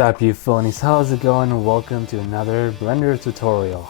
up, you phonies? How's it going? Welcome to another Blender tutorial.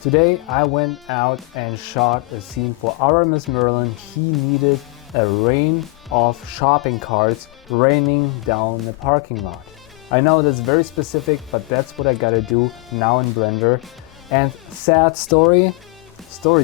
Today I went out and shot a scene for Aramis Merlin. He needed a rain of shopping carts raining down the parking lot. I know that's very specific, but that's what I gotta do now in Blender. And sad story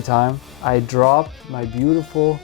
time, I dropped my beautiful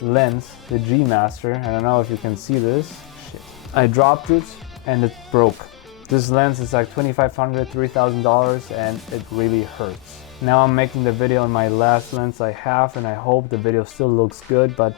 lens, the G Master. I don't know if you can see this. Shit. I dropped it and it broke. This lens is like $2,500, $3,000 and it really hurts. Now I'm making the video on my last lens I have and I hope the video still looks good, but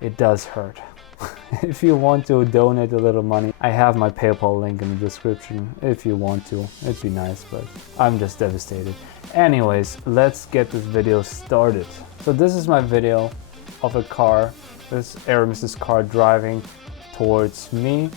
it does hurt. If you want to donate a little money, I have my PayPal link in the description if you want to. It'd be nice, but I'm just devastated. Anyways, let's get this video started. So this is my video of a car, this Aramis's car driving towards me,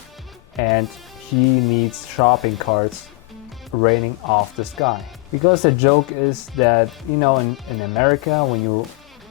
and he needs shopping carts raining off the sky. Because the joke is that, you know, in America, when you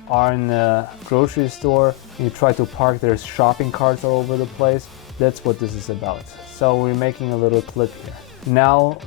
are in a grocery store and you try to park, there's shopping carts all over the place. That's what this is about. So we're making a little clip here. Now,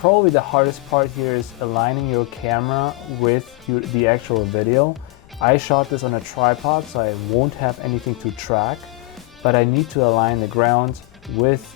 probably the hardest part here is aligning your camera with the actual video. I shot this on a tripod, so I won't have anything to track, but I need to align the ground with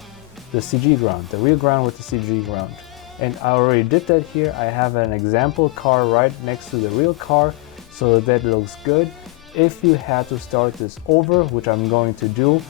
the CG ground, the real ground with the CG ground. And I already did that here. I have an example car right next to the real car, so that looks good. If you had to start this over, which I'm going to do,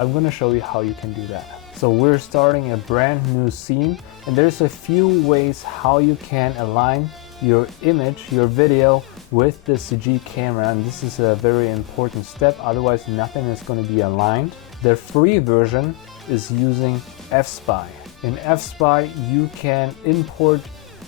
I'm going to show you how you can do that. So we're starting a brand new scene, and there's a few ways how you can align your image, your video with the CG camera, and this is a very important step, otherwise nothing is going to be aligned. The free version is using fspy. In fspy you can import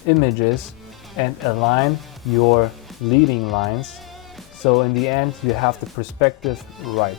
images and align your leading lines, so in the end you have the perspective right.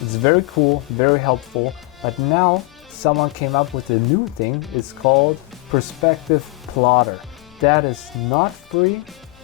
It's very cool, very helpful, but now someone came up with a new thing. It's called perspective plotter. That is not free.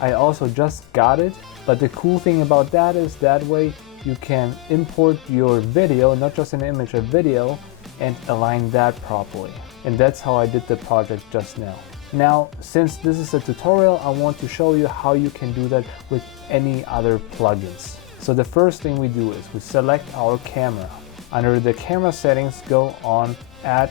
I also just got it, but the cool thing about that is that way you can import your video, not just an image, a video, and align that properly. And that's how I did the project just now. Now, since this is a tutorial, I want to show you how you can do that with any other plugins. So the first thing we do is we select our camera. Under the camera settings, go on Add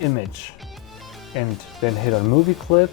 Image, and then hit on Movie Clip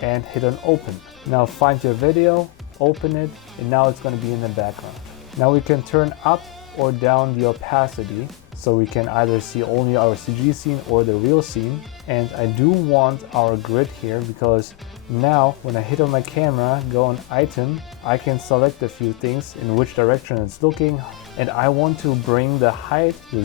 and hit on Open. Now find your video, open it, and now it's going to be in the background. Now we can turn up or down the opacity, so we can either see only our CG scene or the real scene. And I do want our grid here, because now when I hit on my camera, go on Item, I can select a few things in which direction it's looking, and I want to bring the height, the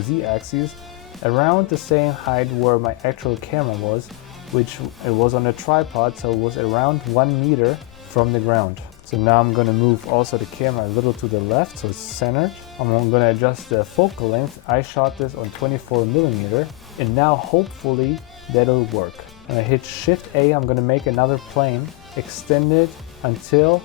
Z-axis, around the same height where my actual camera was, which it was on a tripod, so it was around 1 meter from the ground. So now I'm going to move also the camera a little to the left, so it's centered. I'm going to adjust the focal length. I shot this on 24mm, and now hopefully that'll work. When I hit Shift A, I'm going to make another plane, extend it until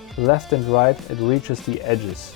left and right it reaches the edges.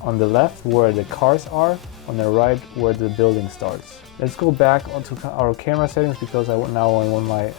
On the left where the cars are, on the right where the building starts. Let's go back onto our camera settings, because I want my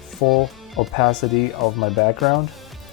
full opacity of my background.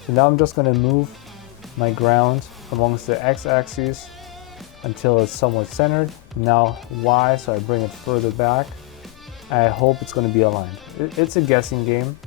So now I'm just going to move my ground amongst the x-axis until it's somewhat centered. Now Y, so I bring it further back. I hope it's going to be aligned. It's a guessing game,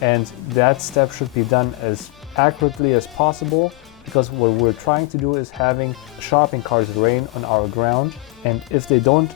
and that step should be done as accurately as possible, because what we're trying to do is having shopping carts rain on our ground, and if they don't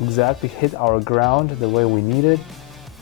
exactly hit our ground the way we need it,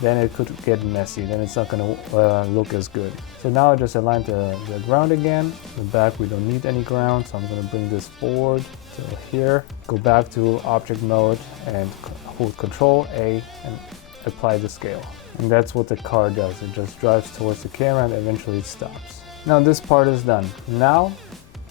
then it could get messy, then it's not going to look as good. So now I just aligned the ground again. The back we don't need any ground, so I'm going to bring this forward to here, go back to object mode and hold Control A and apply the scale. And that's what the car does. It just drives towards the camera and eventually it stops. Now this part is done. Now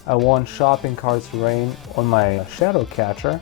I want shopping carts rain on my shadow catcher,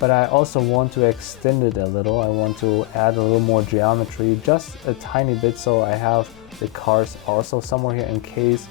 but I also want to extend it a little. I want to add a little more geometry, just a tiny bit, so I have the cars also somewhere here in case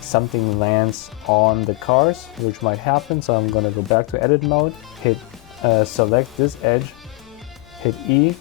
something lands on the cars, which might happen. So I'm going to go back to edit mode, hit select this edge, hit E,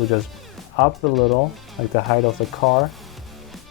go just up a little, like the height of the car,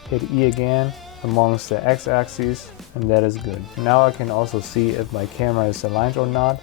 hit E again amongst the x-axis, and that is good. Now I can also see if my camera is aligned or not.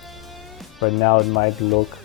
Right now it might look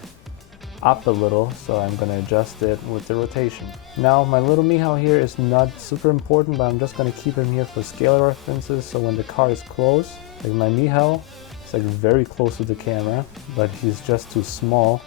up a little, so I'm gonna adjust it with the rotation. Now my little Michal here is not super important, but I'm just gonna keep him here for scale references, so when the car is close, like my Michal is like very close to the camera, but he's just too small.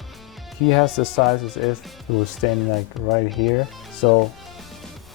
He has the size as if he was standing like right here, so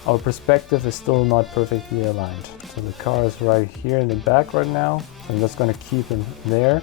our perspective is still not perfectly aligned. So the car is right here in the back right now, so I'm just gonna keep him there,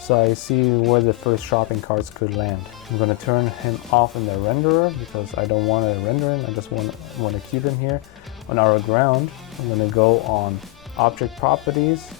so I see where the first shopping carts could land. I'm going to turn him off in the renderer because I don't want to render him, I just want to keep him here. On our ground, I'm going to go on Object Properties,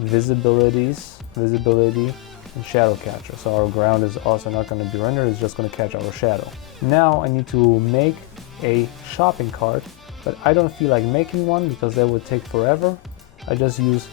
Visibility, and Shadow Catcher. So our ground is also not going to be rendered, it's just going to catch our shadow. Now I need to make a shopping cart, but I don't feel like making one because that would take forever. I just use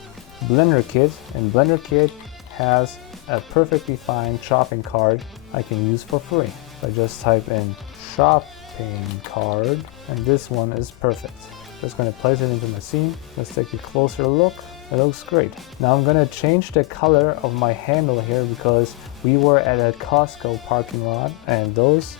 Blender Kit, and Blender Kit has a perfectly fine shopping cart I can use for free. I just type in shopping cart, and this one is perfect. Just going to place it into my scene. Let's take a closer look. It looks great. Now I'm going to change the color of my handle here because we were at a Costco parking lot and those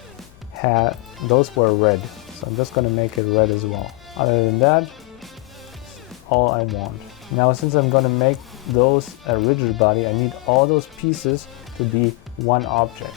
were red. So I'm just going to make it red as well. Other than that, that's all I want. Now since I'm going to make those a rigid body, I need all those pieces to be one object.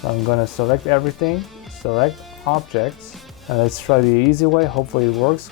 So I'm going to select everything, select objects, and let's try the easy way, hopefully it works.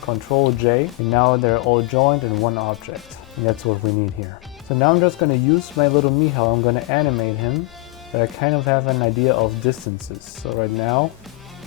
Control J, and now they're all joined in one object, and that's what we need here. So now I'm just going to use my little Michal, I'm going to animate him, but I kind of have an idea of distances. So right now,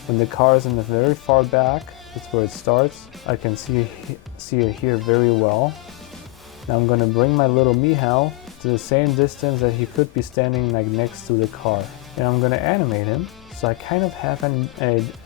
when the car is in the very far back, that's where it starts, I can see it here very well. Now I'm going to bring my little Michal to the same distance that he could be standing like next to the car. And I'm going to animate him, so I kind of have an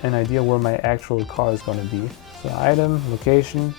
idea where my actual car is going to be. So item, location,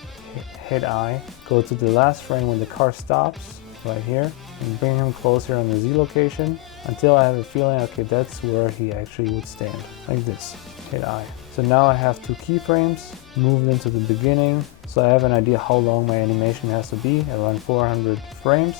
hit I, go to the last frame when the car stops, right here, and bring him closer on the Z location until I have a feeling, okay, that's where he actually would stand, like this, hit I. So now I have 2 keyframes, moved into the beginning, so I have an idea how long my animation has to be, around 400 frames.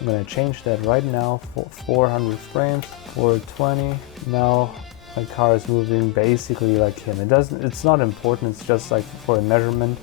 I'm going to change that right now for 400 frames, 420. Now my car is moving basically like him. It's not important, it's just like for a measurement,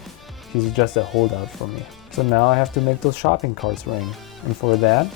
he's just a holdout for me. So now I have to make those shopping carts rain. And for that,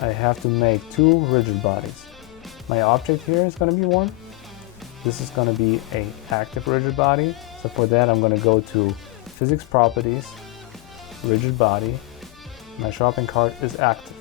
I have to make 2 rigid bodies. My object here is going to be one. This is going to be an active rigid body. So for that, I'm going to go to Physics Properties, Rigid Body. My shopping cart is active.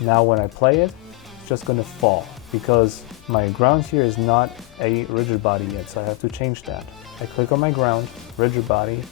Now when I play it, it's just going to fall because my ground here is not a rigid body yet, so I have to change that. I click on my ground, rigid body,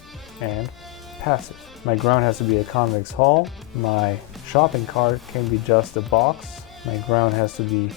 and passive. My ground has to be a convex hull. My shopping cart can be just a box. My ground has to be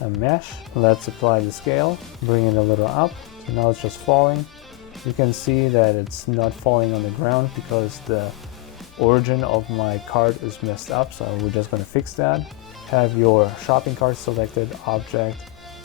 a mesh. Let's apply the scale, bring it a little up. So now it's just falling. You can see that it's not falling on the ground because the origin of my cart is messed up, so we're just going to fix that. Have your shopping cart selected, object,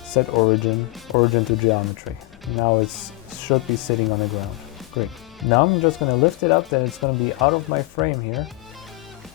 set origin to geometry. Now it should be sitting on the ground. Great. Now I'm just going to lift it up, then it's going to be out of my frame here.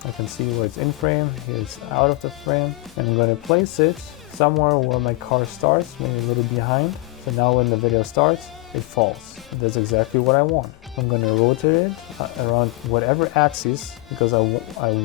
I can see where it's in frame, here it's out of the frame, and I'm going to place it somewhere where my car starts, maybe a little behind. So now when the video starts, it falls. That's exactly what I want. I'm going to rotate it around whatever axis because I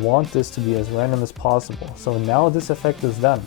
want this to be as random as possible. So now this effect is done.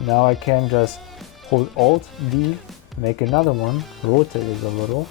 Now I can just hold Alt D, make another one, rotate it a little,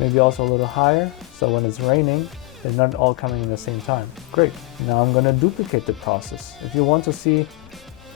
maybe also a little higher, so when it's raining, they're not all coming in the same time. Great. Now I'm going to duplicate the process. If you want to see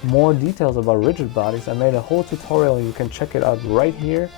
more details about rigid bodies, I made a whole tutorial, you can check it out right here,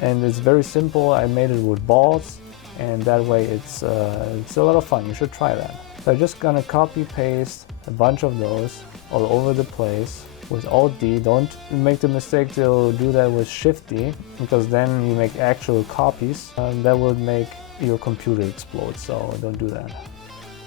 and it's very simple. I made it with balls, and that way it's a lot of fun. You should try that. So I'm just gonna copy paste a bunch of those all over the place with Alt D. Don't make the mistake to do that with Shift D, because then you make actual copies, and that would make your computer explode, so don't do that.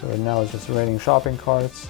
So right now it's just raining shopping carts.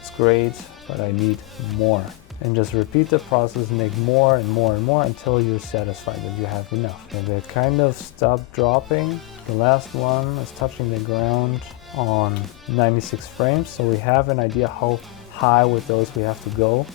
It's great, but I need more. and just repeat the process, make more and more and more until you're satisfied that you have enough. And they kind of stop dropping. The last one is touching the ground on 96 frames, so we have an idea how high with those we have to go.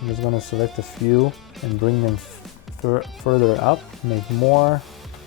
I'm just going to select a few and bring them further up, make more,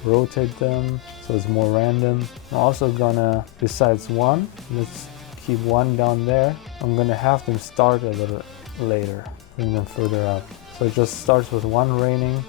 rotate them so it's more random. I'm also gonna, besides one, let's keep one down there, I'm gonna have them start a little later, bring them further up. So it just starts with one raining,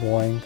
boing,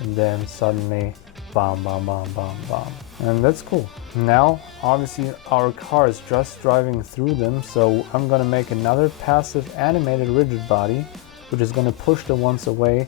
and then suddenly bam, bam, bam, bam, bam. And that's cool. Now, obviously our car is just driving through them, so I'm gonna make another passive animated rigid body, which is gonna push the ones away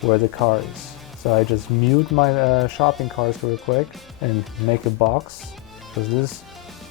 where the car is. So I just mute my shopping carts real quick and make a box, because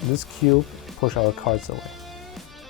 this cube push our carts away.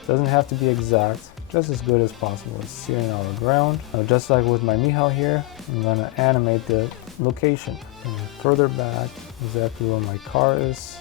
Doesn't have to be exact, just as good as possible. It's searing our ground. Now, just like with my Mihal here, I'm gonna animate the location. And further back, exactly where my car is.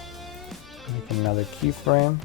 Make another keyframe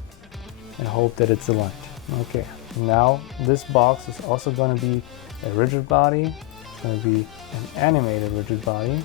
and hope that it's aligned. Okay, now this box is also gonna be a rigid body. It's going to be an animated rigid body.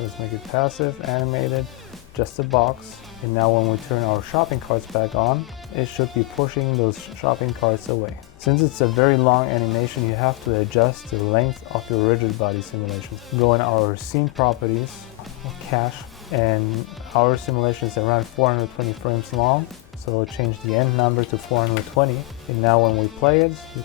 Let's make it passive, animated, just a box. And now when we turn our shopping carts back on, it should be pushing those shopping carts away. Since it's a very long animation, you have to adjust the length of your rigid body simulation. Go in our scene properties, or cache, and our simulation is around 420 frames long. So change the end number to 420. And now when we play it, you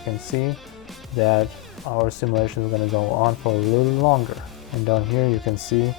can see that our simulation is going to go on for a little longer. And down here you can see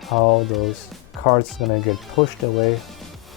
how those carts are going to get pushed away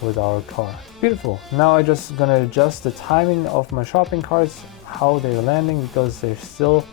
with our car. Beautiful. Now I'm just going to adjust the timing of my shopping carts, how they're landing, because they're still,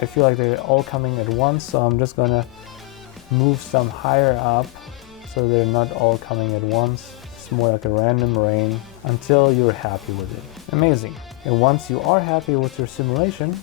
I feel like they're all coming at once. So I'm just going to move some higher up so they're not all coming at once. It's more like a random rain until you're happy with it. Amazing. And once you are happy with your simulation,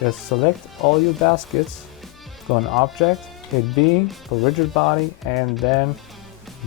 just select all your baskets, go on Object, hit B for rigid body, and then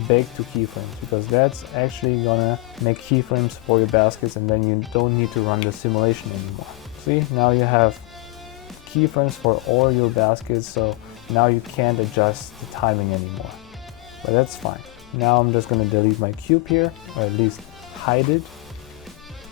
Bake to keyframes, because that's actually gonna make keyframes for your baskets, and then you don't need to run the simulation anymore. See, now you have keyframes for all your baskets, so now you can't adjust the timing anymore. But that's fine. Now I'm just gonna delete my cube here, or at least hide it.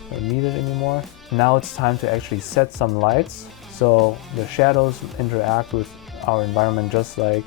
Don't need it anymore. Now it's time to actually set some lights, so the shadows interact with our environment just like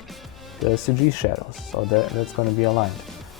the CG shadows, so that's going to be aligned.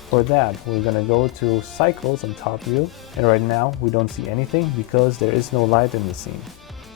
For that, we're going to go to cycles on top view, and right now we don't see anything because there is no light in the scene.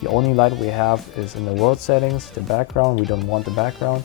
The only light we have is in the world settings, the background. We don't want the background.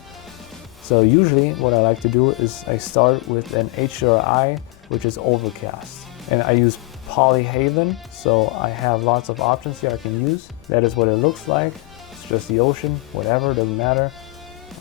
So usually what I like to do is I start with an HDRI, which is overcast, and I use Polyhaven, so I have lots of options here I can use. That is what it looks like. It's just the ocean, whatever, doesn't matter.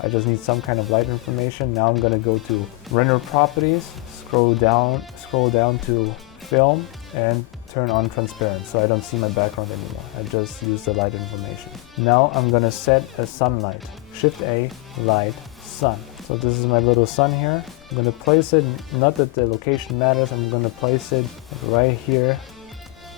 I just need some kind of light information. Now I'm going to go to render properties, scroll down to film, and turn on transparent, so I don't see my background anymore. I just use the light information. Now I'm going to set a sunlight. Shift A, light, sun. So this is my little sun here. I'm going to place it, not that the location matters, I'm going to place it right here,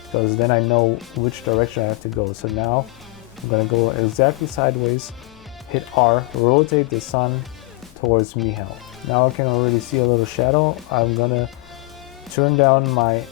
because then I know which direction I have to go. So now I'm going to go exactly sideways, hit R, rotate the sun towards Mihal. Now I can already see a little shadow. I'm going to turn down my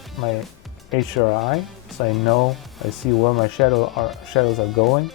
HDRI, so I see where my shadows are going.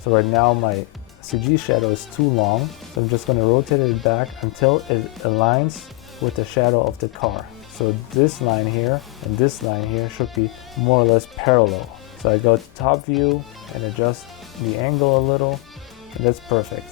So right now my CG shadow is too long, so I'm just going to rotate it back until it aligns with the shadow of the car. So this line here and this line here should be more or less parallel. So I go to top view and adjust the angle a little, and that's perfect.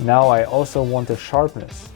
Now I also want the sharpness.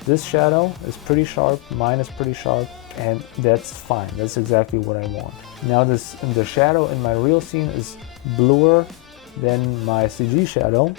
This shadow is pretty sharp, mine is pretty sharp, and that's fine. That's exactly what I want. Now the shadow in my real scene is bluer than my CG shadow,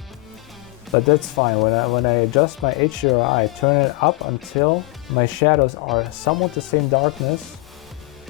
but that's fine. When I adjust my HDRI, I turn it up until my shadows are somewhat the same darkness.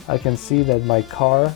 I can see that my car,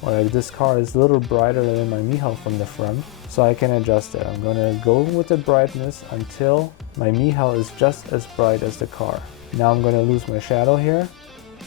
or this car, is a little brighter than my Mihal from the front, so I can adjust it. I'm gonna go with the brightness until my Mihal is just as bright as the car. Now I'm gonna lose my shadow here,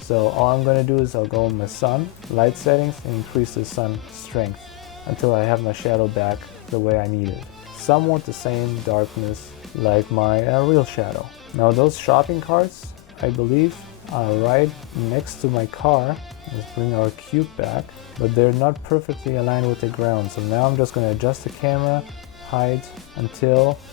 so all I'm gonna do is I'll go in my sun, light settings, and increase the sun strength. until I have my shadow back the way I need it. Somewhat the same darkness like my real shadow. Now those shopping carts, I believe, are right next to my car. Let's bring our cube back, but they're not perfectly aligned with the ground. So now I'm just going to adjust the camera height until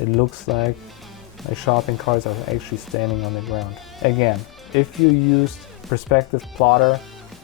it looks like my shopping carts are actually standing on the ground. Again, if you used perspective plotter,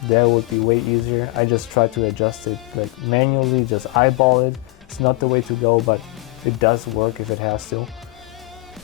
that would be way easier. I just try to adjust it like manually, just eyeball it. It's not the way to go, but it does work if it has to.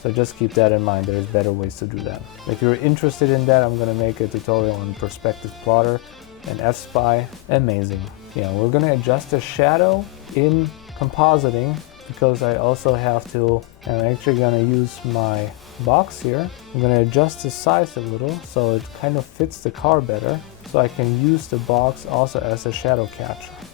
So just keep that in mind. There's better ways to do that. If you're interested in that, I'm gonna make a tutorial on perspective plotter and fspy. Amazing. Yeah, we're gonna adjust the shadow in compositing because I also have to, I'm actually gonna use my box here. I'm gonna adjust the size a little so it kind of fits the car better. So I can use the box also as a shadow catcher.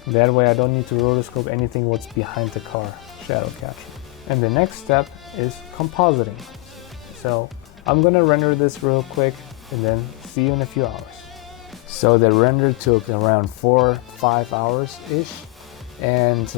That way I don't need to rotoscope anything what's behind the car, shadow catcher. And the next step is compositing. So I'm gonna render this real quick and then see you in a few hours. So the render took around 4-5 hours-ish. And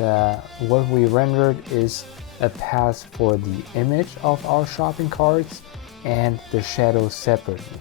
what we rendered is a path for the image of our shopping carts and the shadow separately.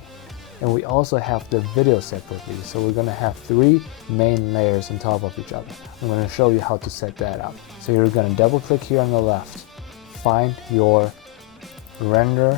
And we also have the video separately. So we're gonna have 3 main layers on top of each other. I'm gonna show you how to set that up. So you're gonna double click here on the left. Find your render.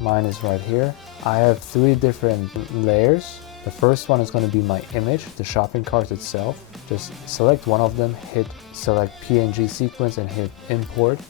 Mine is right here. I have 3 different layers. The first one is gonna be my image, the shopping cart itself. Just select one of them, hit select PNG sequence and hit import.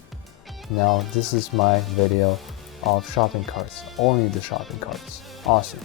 Now this is my video of shopping carts, only the shopping carts. Awesome.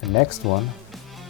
The next one,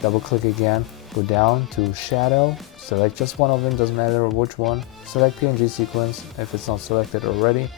double click again, go down to shadow, select just one of them, doesn't matter which one, select PNG sequence if it's not selected already,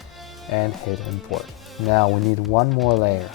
and hit import. Now we need one more layer.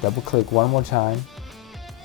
Double click one more time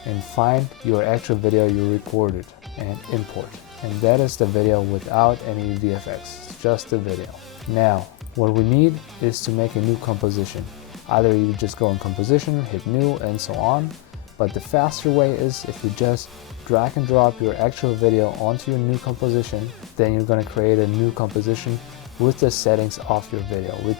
and find your actual video you recorded and import. And that is the video without any VFX, it's just the video. Now what we need is to make a new composition. Either you just go in composition, hit new and so on, but the faster way is if you just drag and drop your actual video onto your new composition, then you're going to create a new composition with the settings of your video, which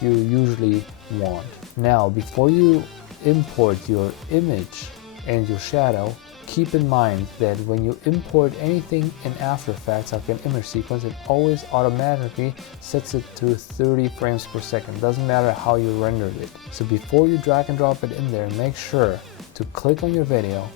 you usually want. Now before you import your image and your shadow, keep in mind that when you import anything in After Effects like an image sequence, it always automatically sets it to 30 frames per second. Doesn't matter how you rendered it. So before you drag and drop it in there, make sure to click on your video.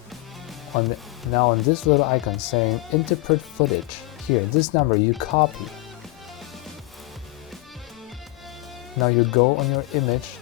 Now on this little icon saying interpret footage, here, this number you copy. Now you go on your image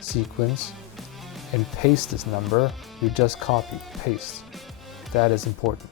sequence and paste this number. You just copy, paste. That is important.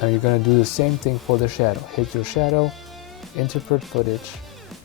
Now you're going to do the same thing for the shadow. Hit your shadow, interpret footage,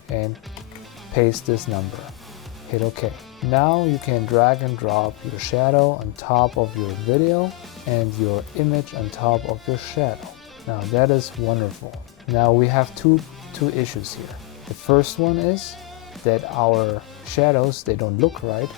and paste this number. Hit OK. Now you can drag and drop your shadow on top of your video and your image on top of your shadow. Now that is wonderful. Now we have two issues here. The first one is that our shadows, they don't look right,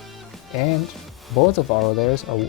and both of our layers are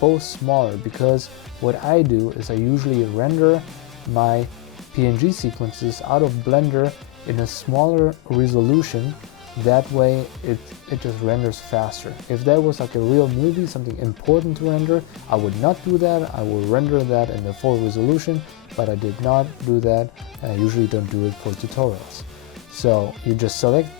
both smaller, because what I do is I usually render my PNG sequences out of Blender in a smaller resolution. That way it just renders faster. If that was like a real movie, something important to render, I would not do that. I will render that in the full resolution, but I did not do that. And I usually don't do it for tutorials. So you just select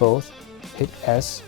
both, hit S,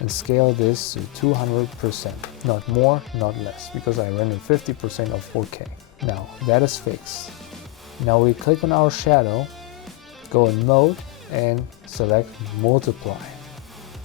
and scale this to 200%. Not more, not less, because I rendered 50% of 4K. Now that is fixed. Now we click on our shadow, go in mode, and select multiply.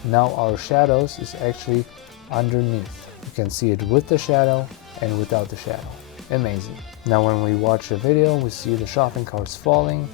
Now our shadows is actually underneath. You can see it with the shadow and without the shadow. Amazing. Now when we watch the video, we see the shopping carts falling.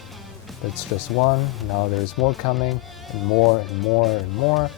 That's just one. Now there's more coming, and more and more and more.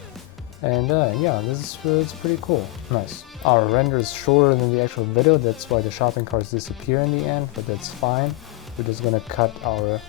And yeah, it's pretty cool. Nice. Our render is shorter than the actual video. That's why the shopping carts disappear in the end, but that's fine. We're just gonna cut our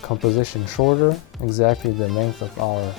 composition shorter, exactly the length of our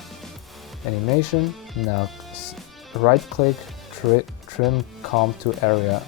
animation. Now right click, trim comp to area,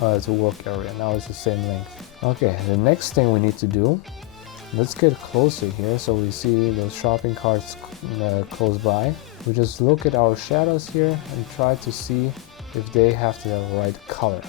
to work area. Now it's the same length. Okay, the next thing we need to do Let's get closer here so we see those shopping carts close by. We just look at our shadows here and try to see if they have the right color.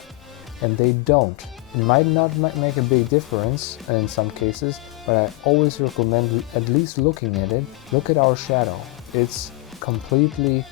And they don't. It might not make a big difference in some cases, but I always recommend at least looking at it. Look at our shadow. It's completely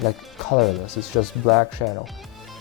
like colorless. It's just black shadow.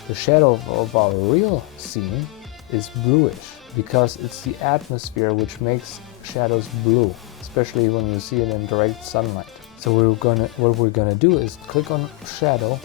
The shadow of our real scene is bluish because it's the atmosphere which makes shadows blue, especially when you see it in direct sunlight. So what we're gonna do is click on shadow,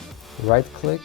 right click,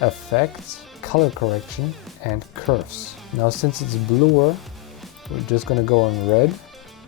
effects, color correction, and curves. Now since it's bluer, we're just gonna go on red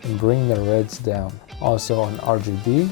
and bring the reds down. Also on RGB,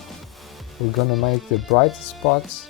we're gonna make the brightest spots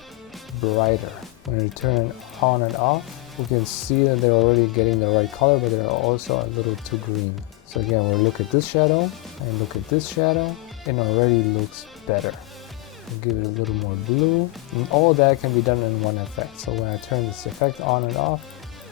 brighter. When we turn it on and off, we can see that they're already getting the right color, but they're also a little too green. So again, we'll look at this shadow and look at this shadow, and already looks better. We'll give it a little more blue, and all that can be done in one effect. So when I turn this effect on and off,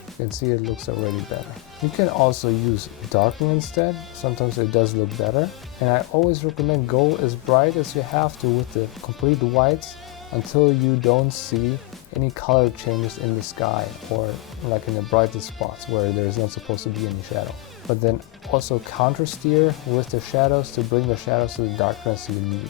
you can see it looks already better. You can also use darken instead. Sometimes it does look better. And I always recommend go as bright as you have to with the complete whites until you don't see any color changes in the sky or like in the brightest spots where there's not supposed to be any shadow. But then also counter steer with the shadows to bring the shadows to the darkness you need.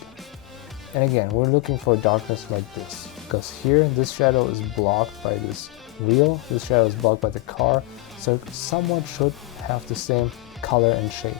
And again, we're looking for darkness like this, because here this shadow is blocked by this wheel, this shadow is blocked by the car, so it somewhat should have the same color and shape.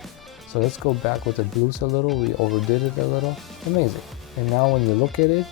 So let's go back with the blues a little. We overdid it a little. Amazing. And now when you look at it,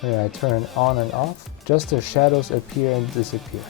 when I turn it on and off, just the shadows appear and disappear.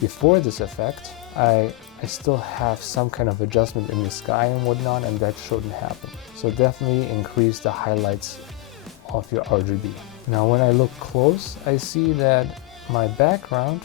Before this effect, I still have some kind of adjustment in the sky and whatnot, and that shouldn't happen. So definitely increase the highlights of your RGB. Now when I look close, I see that my background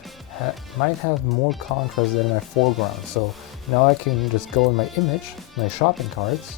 might have more contrast than my foreground. So now I can just go in my image, my shopping carts,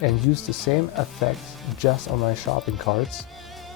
and use the same effect just on my shopping carts.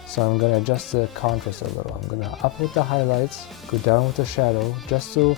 So I'm going to adjust the contrast a little. I'm going to up with the highlights, go down with the shadow, just to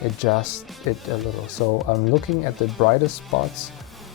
adjust it a little. So I'm looking at the brightest spots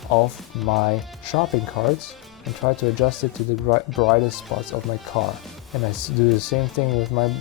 of my shopping carts and try to adjust it to the brightest spots of my car. And I do the same thing with my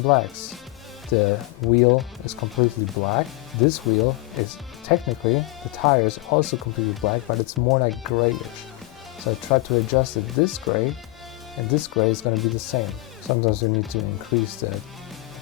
blacks. The wheel is completely black. This wheel is technically, the tire is also completely black, but it's more like grayish. So I try to adjust it this gray, and this gray is going to be the same. Sometimes you need to increase the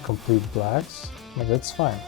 complete blacks, but that's fine.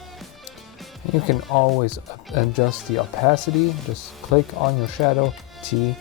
And you can always adjust the opacity. Just click on your shadow, T,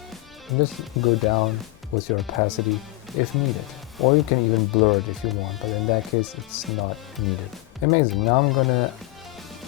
and just go down with your opacity if needed. Or you can even blur it if you want, but in that case it's not needed. Amazing. Now I'm gonna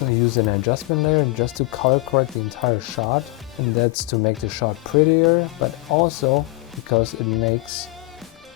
use an adjustment layer just to color correct the entire shot, and that's to make the shot prettier, but also because it makes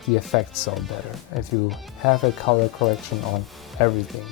the effect sound better if you have a color correction on everything.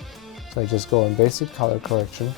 So I just go in basic color correction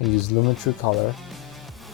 and use Lumetri color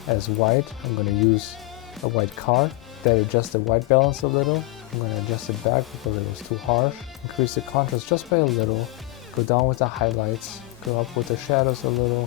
as white. I'm going to use a white car that adjusts the white balance a little. I'm going to adjust it back because it was too harsh. Increase the contrast just by a little. Go down with the highlights. Go up with the shadows a little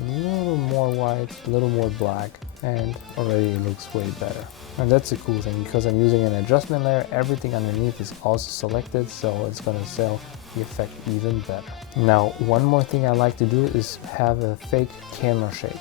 more white, a little more black, and already it looks way better. And that's a cool thing, because I'm using an adjustment layer, everything underneath is also selected, so it's going to sell the effect even better. Now, one more thing I like to do is have a fake camera shake.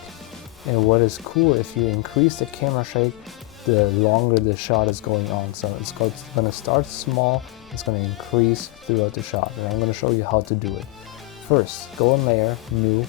And what is cool, if you increase the camera shake, the longer the shot is going on. So it's going to start small, it's going to increase throughout the shot, and I'm going to show you how to do it. First, go in Layer, New,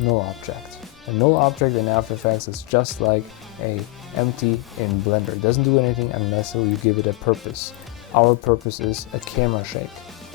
Null Object. A null object in After Effects is just like a empty in Blender. It doesn't do anything unless you give it a purpose. Our purpose is a camera shake.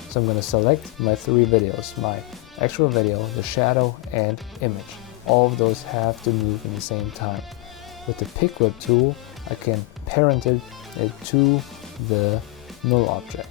So I'm going to select my three videos, my actual video, the shadow, and image. All of those have to move in the same time. With the Pick Whip tool, I can parent it to the null object.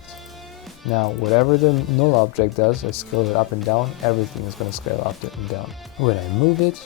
Now, whatever the null object does, I scale it up and down, everything is going to scale up and down. When I move it,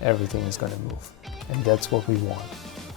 everything is going to move. And that's what we want.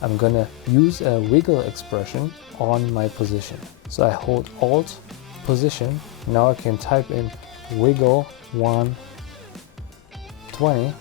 I'm going to use a wiggle expression on my position. So I hold Alt, position. Now I can type in wiggle 120,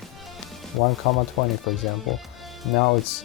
1,20 for example. Now it's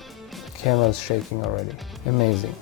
camera is shaking already. Amazing.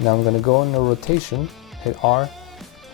Now I'm gonna go in the rotation, hit R,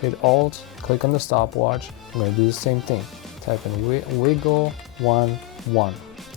hit Alt, click on the stopwatch. I'm gonna do the same thing. Type in wiggle 1, 1.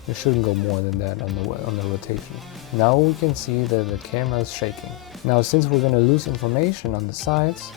You shouldn't go more than that on the rotation. Now we can see that the camera is shaking. Now since we're gonna lose information on the sides,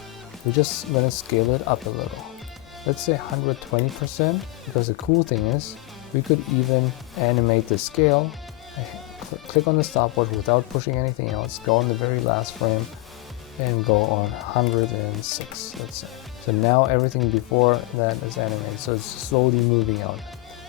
we're just gonna scale it up a little. Let's say 120%, because the cool thing is we could even animate the scale. Click on the stopwatch without pushing anything else, go on the very last frame and go on 106, let's say. So now everything before that is animated, so it's slowly moving out.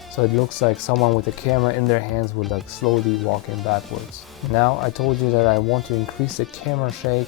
So it looks like someone with a camera in their hands would like slowly walking backwards. Now I told you that I want to increase the camera shake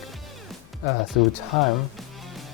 through time,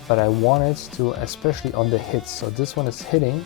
but I want it to, especially on the hits. So this one is hitting,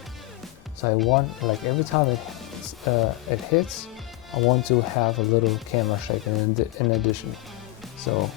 so I want, like every time it hits, I want to have a little camera shake in addition. So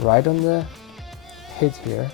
right on the hit here,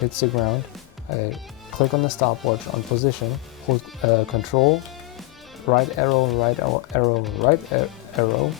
hits the ground, I click on the stopwatch on position, hold control, right arrow, right arrow, right arrow,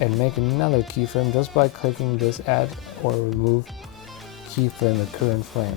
and make another keyframe just by clicking this add or remove keyframe at current frame.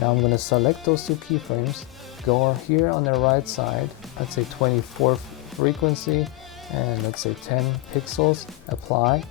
Now I'm going to select those two keyframes, go here on the right side, let's say 24 frequency, and let's say 10 pixels, apply.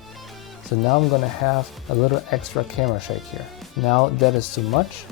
So now I'm going to have a little extra camera shake here. Now that is too much.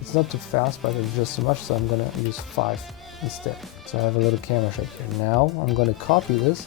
It's not too fast, but it's just too much, so I'm going to use 5 instead. So I have a little camera shake here. Now I'm going to copy this,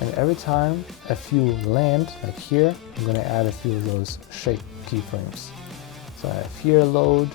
and every time a few land, like here, I'm going to add a few of those shake keyframes. So I have here load,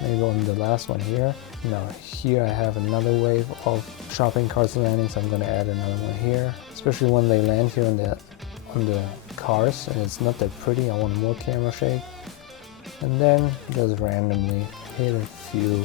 maybe on the last one here. Now here I have another wave of shopping carts landing, so I'm going to add another one here, especially when they land here on the cars and it's not that pretty. I want more camera shake. And then just randomly hit a few,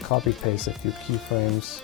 copy paste a few keyframes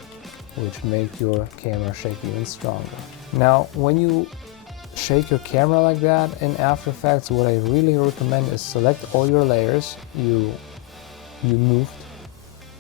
which make your camera shake even stronger. Now when you shake your camera like that in After Effects, what I really recommend is select all your layers. You moved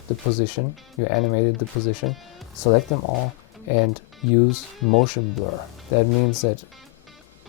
the position, you animated the position, select them all and use motion blur. That means that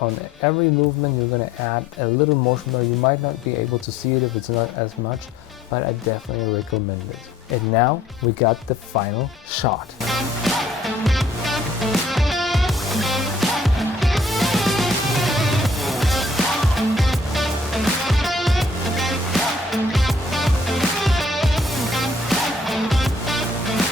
on every movement you're going to add a little motion blur. You might not be able to see it if it's not as much, but I definitely recommend it. And now we got the final shot.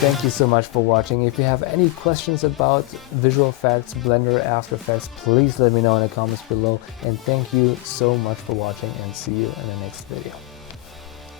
Thank you so much for watching. If you have any questions about visual effects, Blender, After Effects, please let me know in the comments below. And thank you so much for watching, and see you in the next video.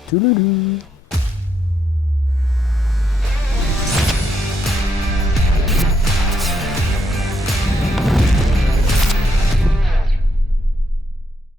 Toodaloo!